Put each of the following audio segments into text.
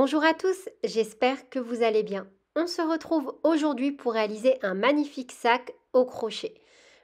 Bonjour à tous, j'espère que vous allez bien. On se retrouve aujourd'hui pour réaliser un magnifique sac au crochet.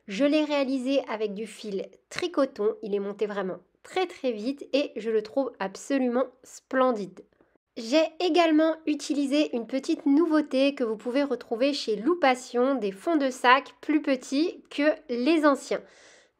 Je l'ai réalisé avec du fil tricoton, il est monté vraiment très vite et je le trouve absolument splendide. J'ai également utilisé une petite nouveauté que vous pouvez retrouver chez Loupation, des fonds de sac plus petits que les anciens.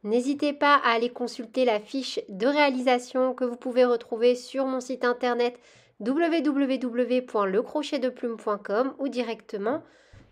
N'hésitez pas à aller consulter la fiche de réalisation que vous pouvez retrouver sur mon site internet www.lecrochetdeplume.com ou directement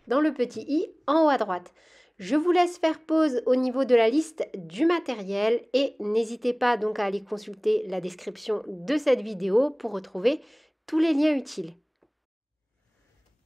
dans le petit i en haut à droite. Je vous laisse faire pause au niveau de la liste du matériel et n'hésitez pas donc à aller consulter la description de cette vidéo pour retrouver tous les liens utiles.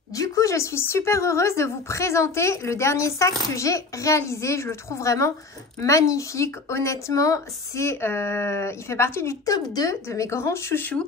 Du coup, je suis super heureuse de vous présenter le dernier sac que j'ai réalisé. Je le trouve vraiment magnifique. Honnêtement, il fait partie du top 2 de mes grands chouchous.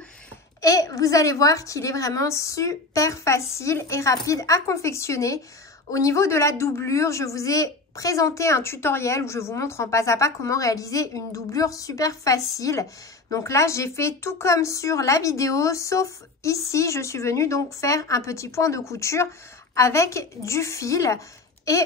Et vous allez voir qu'il est vraiment super facile et rapide à confectionner. Au niveau de la doublure, je vous ai présenté un tutoriel où je vous montre en pas à pas comment réaliser une doublure super facile. Donc là, j'ai fait tout comme sur la vidéo, sauf ici, je suis venue donc faire un petit point de couture avec du fil. Et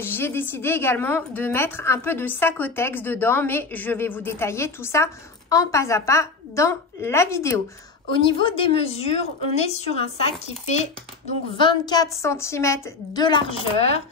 j'ai décidé également de mettre un peu de Sacotex dedans, mais je vais vous détailler tout ça en pas à pas dans la vidéo. Au niveau des mesures, on est sur un sac qui fait donc 24 cm de largeur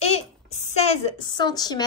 et 16 cm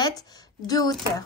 de hauteur.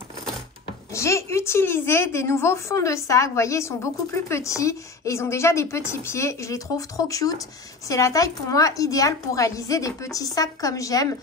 J'ai utilisé des nouveaux fonds de sac. Vous voyez, ils sont beaucoup plus petits et ils ont déjà des petits pieds. Je les trouve trop cute. C'est la taille pour moi idéale pour réaliser des petits sacs comme j'aime.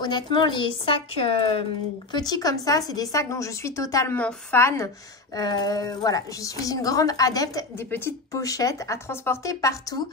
Honnêtement, les sacs petits comme ça, c'est des sacs dont je suis totalement fan. Voilà, je suis une grande adepte des petites pochettes à transporter partout.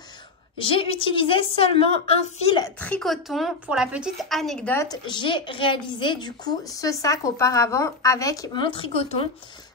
J'ai utilisé seulement un fil tricoton. Pour la petite anecdote, j'ai réalisé du coup ce sac auparavant avec mon tricoton.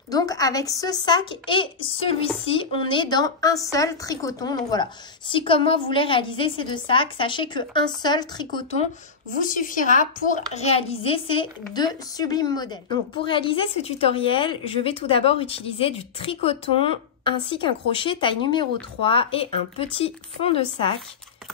Donc avec ce sac et celui-ci, on est dans un seul tricoton. Donc voilà, si comme moi vous voulez réaliser ces deux sacs, sachez qu'un seul tricoton vous suffira pour réaliser ces deux sublimes modèles. Donc pour réaliser ce tutoriel, je vais tout d'abord utiliser du tricoton ainsi qu'un crochet taille numéro 3 et un petit fond de sac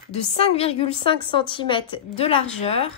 de 5,5 cm de largeur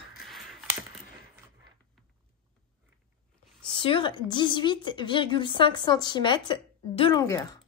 sur 18,5 cm de longueur.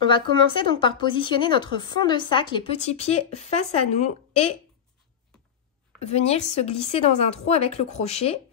On va commencer donc par positionner notre fond de sac, les petits pieds face à nous et venir se glisser dans un trou avec le crochet.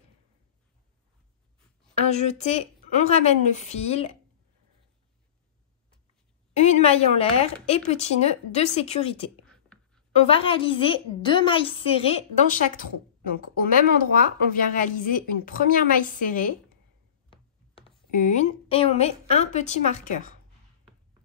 Un jeté, on ramène le fil. Une maille en l'air et petit nœud de sécurité. On va réaliser 2 mailles serrées dans chaque trou. Donc au même endroit, on vient réaliser une première maille serrée, une, et on met un petit marqueur.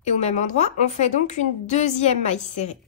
Et au même endroit, on fait donc une deuxième maille serrée.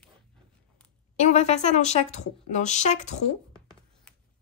Et on va faire ça dans chaque trou. Dans chaque trou,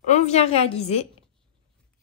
on vient réaliser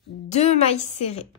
2 mailles serrées.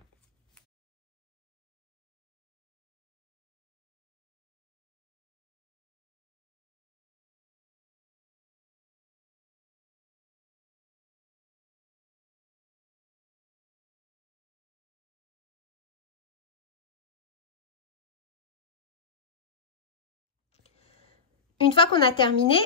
Une fois qu'on a terminé,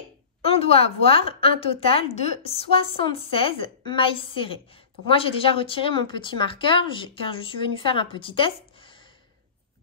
on doit avoir un total de 76 mailles serrées. Donc moi, j'ai déjà retiré mon petit marqueur car je suis venue faire un petit test.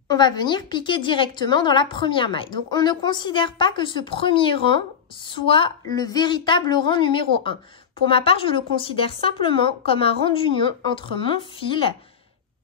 On va venir piquer directement dans la première maille. Donc on ne considère pas que ce premier rang soit le véritable rang numéro 1. Pour ma part, je le considère simplement comme un rang d'union entre mon fil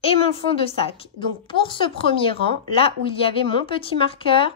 et mon fond de sac. Donc pour ce premier rang, là où il y avait mon petit marqueur,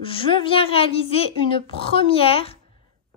je viens réaliser une première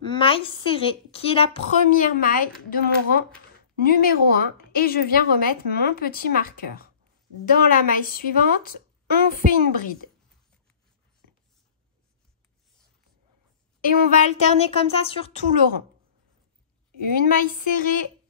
maille serrée qui est la première maille de mon rang numéro 1 et je viens remettre mon petit marqueur. Dans la maille suivante, on fait une bride. Et on va alterner comme ça sur tout le rang. Une maille serrée,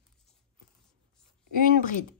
une bride.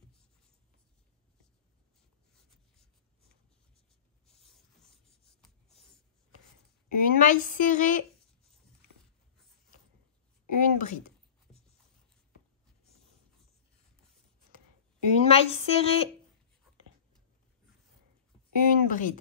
Une maille serrée, une bride. Une maille serrée, une bride.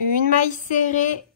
une maille serrée,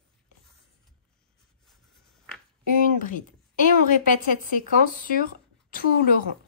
une bride. Et on répète cette séquence sur tout le rang.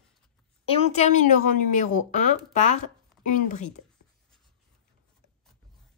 Et on termine le rang numéro 1 par une bride.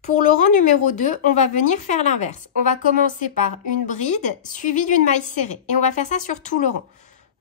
Pour le rang numéro 2, on va venir faire l'inverse. On va commencer par une bride suivie d'une maille serrée. Et on va faire ça sur tout le rang.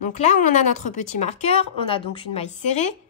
Donc là où on a notre petit marqueur, on a donc une maille serrée.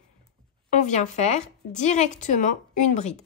On vient faire directement une bride.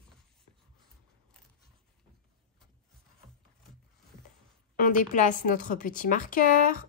On déplace notre petit marqueur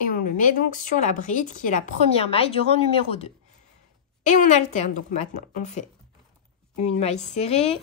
et on le met donc sur la bride qui est la première maille du rang numéro 2. Et on alterne. Donc maintenant, on fait une maille serrée,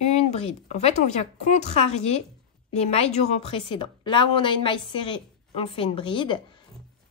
une bride. En fait, on vient contrarier les mailles du rang précédent. Là où on a une maille serrée, on fait une bride.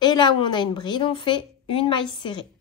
Et là où on a une bride, on fait une maille serrée.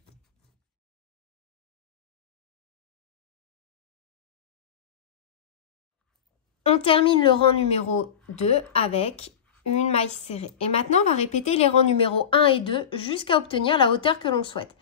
On termine le rang numéro 2 avec une maille serrée. Et maintenant, on va répéter les rangs numéro 1 et 2 jusqu'à obtenir la hauteur que l'on souhaite.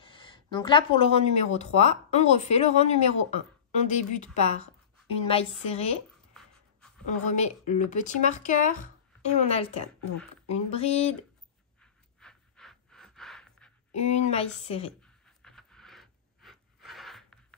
Donc là, pour le rang numéro 3, on refait le rang numéro 1. On débute par une maille serrée. On remet le petit marqueur et on alterne. Donc, une bride, une maille serrée,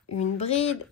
une bride,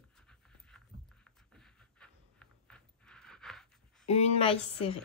une maille serrée.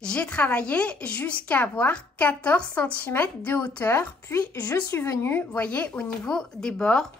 J'ai travaillé jusqu'à avoir 14 cm de hauteur, puis je suis venue, vous voyez, au niveau des bords,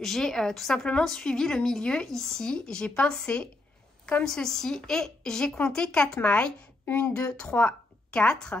j'ai tout simplement suivi le milieu ici, j'ai pincé comme ceci et j'ai compté 4 mailles, 1, 2, 3, 4,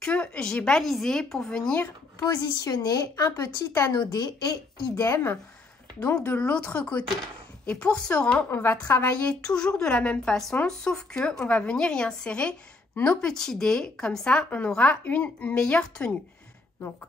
que j'ai balisé pour venir positionner un petit anodé et idem, donc de l'autre côté. Et pour ce rang, on va travailler toujours de la même façon, sauf que on va venir y insérer nos petits dés, comme ça on aura une meilleure tenue. Donc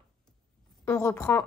on reprend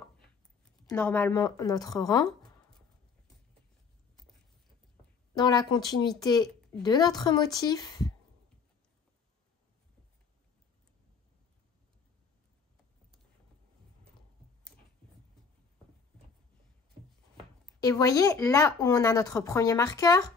normalement notre rang dans la continuité de notre motif. Et voyez, là où on a notre premier marqueur,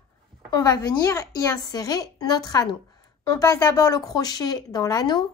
on va venir y insérer notre anneau. On passe d'abord le crochet dans l'anneau,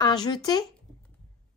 un jeté,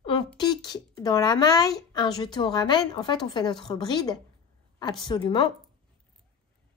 on pique dans la maille, un jeté, on ramène. En fait, on fait notre bride absolument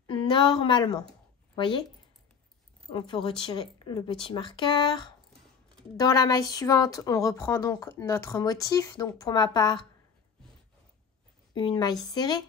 normalement. Voyez, on peut retirer le petit marqueur. Dans la maille suivante, on reprend donc notre motif. Donc pour ma part, une maille serrée.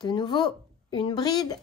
De nouveau, une bride.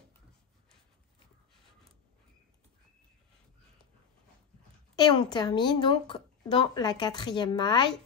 Et on termine donc dans la 4e maille,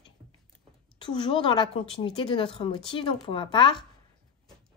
toujours dans la continuité de notre motif. Donc pour ma part,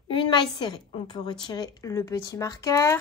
une maille serrée. On peut retirer le petit marqueur.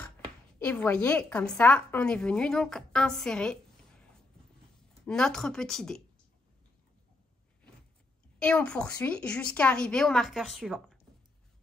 Et vous voyez, comme ça, on est venu donc insérer notre petit dé. Et on poursuit jusqu'à arriver au marqueur suivant.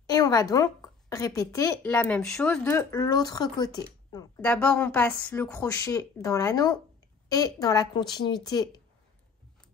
Et on va donc répéter la même chose de l'autre côté. D'abord, on passe le crochet dans l'anneau. Et dans la continuité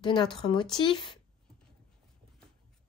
de notre motif,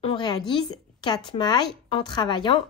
on réalise 4 mailles en travaillant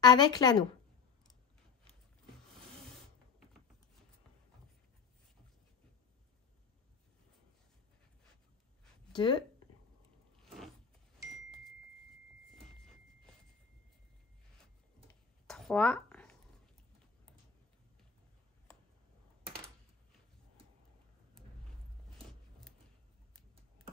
avec l'anneau. 2, 3,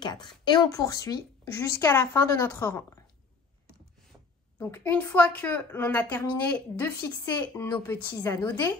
4. Et on poursuit jusqu'à la fin de notre rang. Donc une fois que l'on a terminé de fixer nos petits anodés,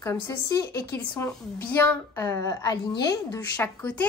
comme ceci, et qu'ils sont bien alignés de chaque côté,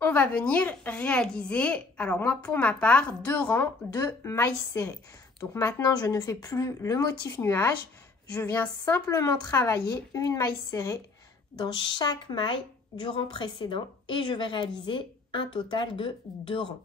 on va venir réaliser, alors moi pour ma part, 2 rangs de mailles serrées. Donc maintenant je ne fais plus le motif nuage, je viens simplement travailler une maille serrée dans chaque maille du rang précédent et je vais réaliser un total de 2 rangs.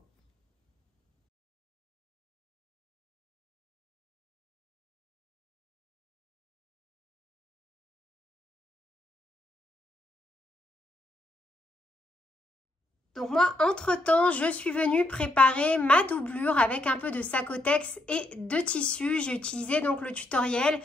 Donc moi, entre-temps, je suis venue préparer ma doublure avec un peu de Sacotex et de tissu. J'ai utilisé donc le tutoriel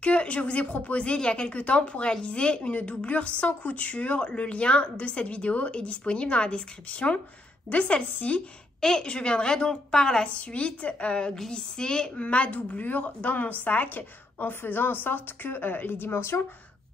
que je vous ai proposé il y a quelques temps pour réaliser une doublure sans couture. Le lien de cette vidéo est disponible dans la description de celle-ci. Et je viendrai donc par la suite glisser ma doublure dans mon sac en faisant en sorte que les dimensions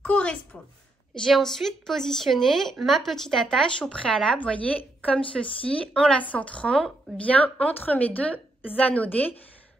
correspondent. J'ai ensuite positionné ma petite attache au préalable, voyez, comme ceci, en la centrant bien entre mes deux anodés.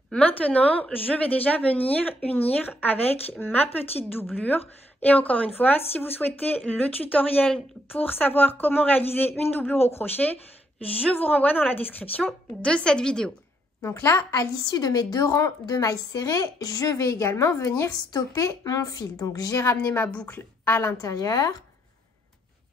Maintenant, je vais déjà venir unir avec ma petite doublure. Et encore une fois, si vous souhaitez le tutoriel pour savoir comment réaliser une doublure au crochet, je vous renvoie dans la description de cette vidéo. Donc là, à l'issue de mes 2 rangs de mailles serrées, je vais également venir stopper mon fil. Donc j'ai ramené ma boucle à l'intérieur,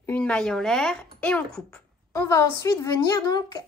une maille en l'air et on coupe. On va ensuite venir donc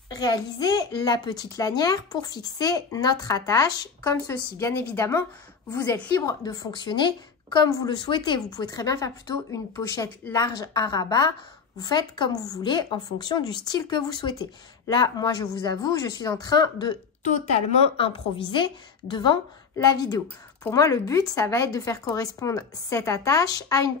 réaliser la petite lanière pour fixer notre attache comme ceci. Bien évidemment, vous êtes libre de fonctionner comme vous le souhaitez. Vous pouvez très bien faire plutôt une pochette large à rabat. Vous faites comme vous voulez en fonction du style que vous souhaitez. Là, moi, je vous avoue, je suis en train de totalement improviser devant la vidéo. Pour moi, le but, ça va être de faire correspondre cette attache à une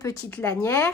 petite lanière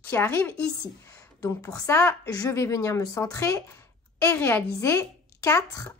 qui arrive ici. Donc, pour ça, je vais venir me centrer et réaliser 4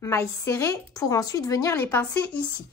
mailles serrées pour ensuite venir les pincer ici.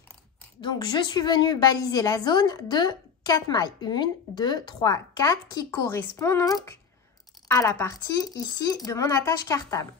Donc, je suis venue baliser la zone de 4 mailles, 1, 2, 3, 4 qui correspond donc à la partie ici de mon attache cartable.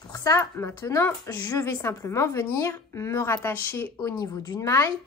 Pour ça, maintenant, je vais simplement venir me rattacher au niveau d'une maille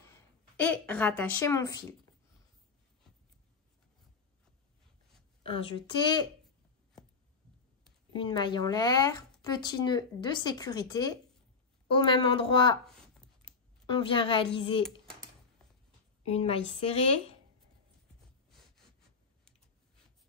et rattacher mon fil. Un jeté, une maille en l'air, petit nœud de sécurité. Au même endroit, on vient réaliser une maille serrée.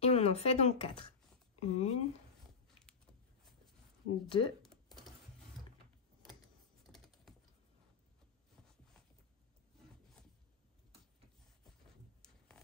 Et on en fait donc 4. 1, 2,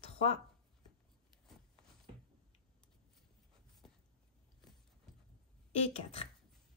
3 et 4.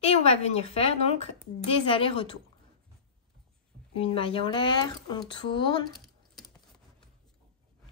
Et on va venir faire donc des allers-retours. Une maille en l'air, on tourne.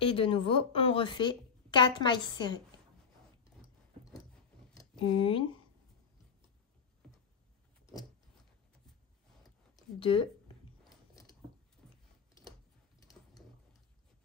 Et de nouveau, on refait 4 mailles serrées. 1, 2,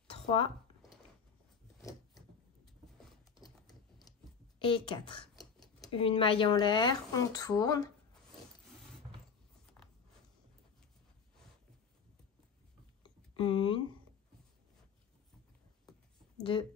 3 et 4. Une maille en l'air, on tourne. Une, 2,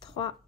3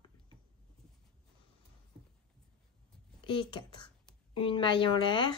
et 4. Une maille en l'air,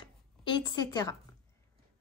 etc.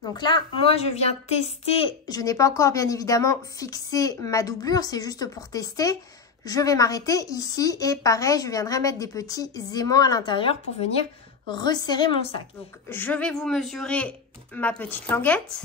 Donc là, moi, je viens tester. Je n'ai pas encore, bien évidemment, fixé ma doublure. C'est juste pour tester. Je vais m'arrêter ici et pareil, je viendrai mettre des petits aimants à l'intérieur pour venir resserrer mon sac. Donc, je vais vous mesurer ma petite languette.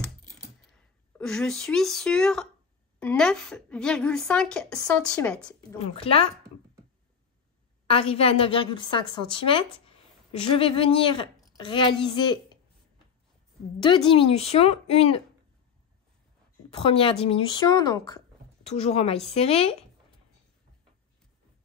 Je suis sur 9,5 cm. Donc là, arrivé à 9,5 cm, je vais venir réaliser 2 diminutions. Une première diminution, donc toujours en maille serrée,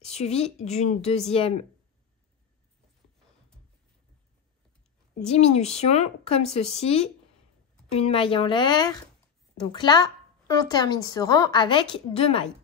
suivie d'une deuxième diminution, comme ceci, une maille en l'air. Donc là, on termine ce rang avec 2 mailles.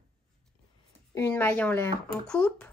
Une maille en l'air, on coupe.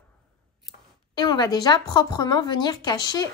Et on va déjà proprement venir cacher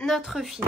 notre fil.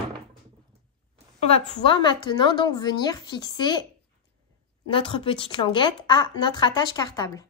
On va pouvoir maintenant donc venir fixer notre petite languette à notre attache cartable.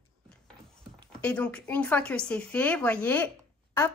Et donc, une fois que c'est fait, voyez, hop,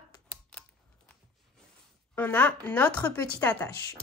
on a notre petite attache.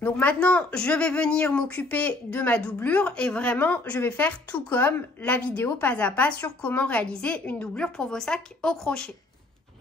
Donc maintenant, je vais venir m'occuper de ma doublure et vraiment, je vais faire tout comme la vidéo pas à pas sur comment réaliser une doublure pour vos sacs au crochet.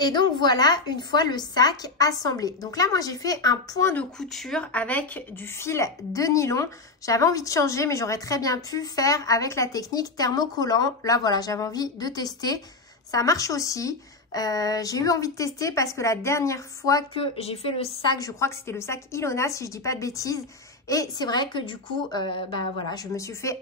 Et donc voilà, une fois le sac assemblé. Donc là, moi, j'ai fait un point de couture avec du fil de nylon. J'avais envie de changer, mais j'aurais très bien pu faire avec la technique thermocollant. Là, voilà, j'avais envie de tester. Ça marche aussi. J'ai eu envie de tester parce que la dernière fois que j'ai fait le sac, je crois que c'était le sac Ilona, si je dis pas de bêtises. Et c'est vrai que du coup, bah voilà, je me suis fait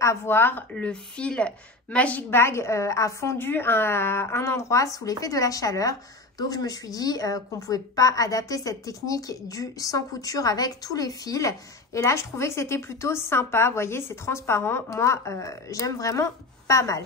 avoir. Le fil Magic Bag a fondu à un endroit sous l'effet de la chaleur. Donc, je me suis dit qu'on ne pouvait pas adapter cette technique du sans couture avec tous les fils. Et là, je trouvais que c'était plutôt sympa. Vous voyez, c'est transparent. Moi, j'aime vraiment pas mal.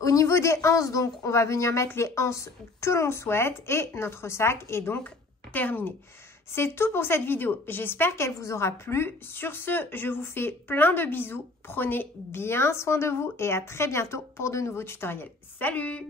Au niveau des anses, donc, on va venir mettre les anses que l'on souhaite. Et notre sac est donc terminé. C'est tout pour cette vidéo. J'espère qu'elle vous aura plu. Sur ce, je vous fais plein de bisous. Prenez bien soin de vous et à très bientôt pour de nouveaux tutoriels. Salut!